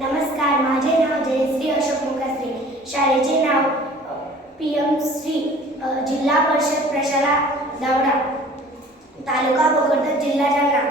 नमस्कार, माझे नाव जयश्री अशोक मुकाश्री. शाळेचे नाव PM श्री जिल्हा परिषद प्रशाला दावडा, तालुका भोकरदन, जिल्हा जालना.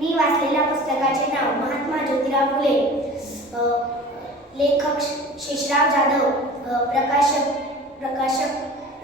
मी वाचलेल्या पुस्तकाचे नाव महात्मा ज्योतिराव फुले, लेखक शेषराव जाधव,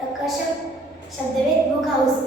प्रकाशक शब्दवेध बुक हाऊस.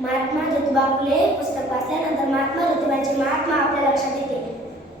महात्मा ज्योतिबा फुले पुस्तक वाचल्यानंतर महात्मा ज्योतिबांचे महात्मा आपल्या लक्षात येते.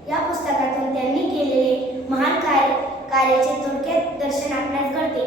या पुस्तकातून त्यांनी केलेले महान कार्याचे थोडक्यात दर्शन आपणास घडते.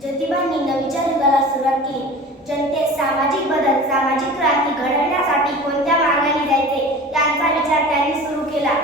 ज्योतिबांनी नवीच्या युगाला सुरुवात केली. जनतेत सामाजिक बदल, सामाजिक क्रांती घडवण्यासाठी कोणत्या मार्गाने जायचे यांचा विचार त्यांनी सुरू केला.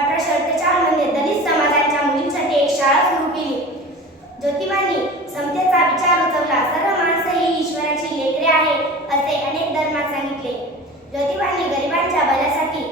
1848 मध्ये दलित समाजाच्या मुलींसाठी एक शाळा सुरू केली. ज्योतिबांनी समतेचा विचार उचलला. सर्व माणसे ही ईश्वराची लेकरे आहे असे अनेक धर्मात सांगितले. ज्योतिबांनी गरिबांच्या भल्यासाठी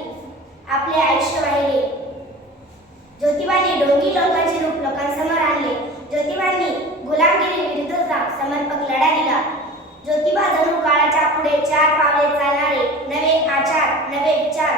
आपले आयुष्य वाहिले. ज्योतिबांनी ढोंगी लोकांचे रूप लोकांसमोर आणले. ज्योतिबांनी गुलामगिरी विरुद्धचा समर्पक लढा दिला. ज्योतिबा जणू काळाच्या पुढे 4 पावले चालणारे, नवे आचार, नवे विचार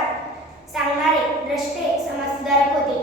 सांगणारे द्रष्टे समाजसुधारक होते.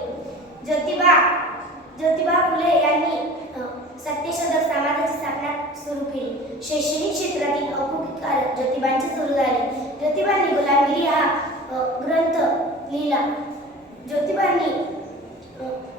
ज्योतिबा फुले यांनी सत्यशोधक समाजाची स्थापना सुरू केली. शैक्षणिक क्षेत्रातील औपचारिक कार्य ज्योतिबांचे सुरू झाले. ज्योतिबांनी गुलामगिरी हा ग्रंथ लिहिला. ज्योतिबांनी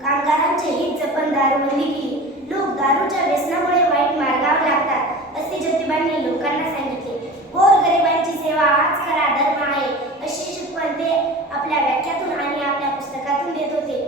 कामगारांचे हित जपत दारूबंदी केली. लोक दारूच्या व्यसनामुळे वाईट मार्गावर लागतात असे ज्योतिबांनी लोकांना सांगितले. गोरगरिबांची सेवा हाच खरा धर्म आहे अशी शिकवण ते आपल्या व्याख्यातून आणि आपल्या पुस्तकातून देत होते.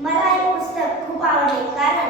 मला हे पुस्तक खूप आवडले, कारण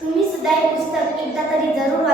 तुम्ही सुद्धा हे पुस्तक एकदा तरी जरूर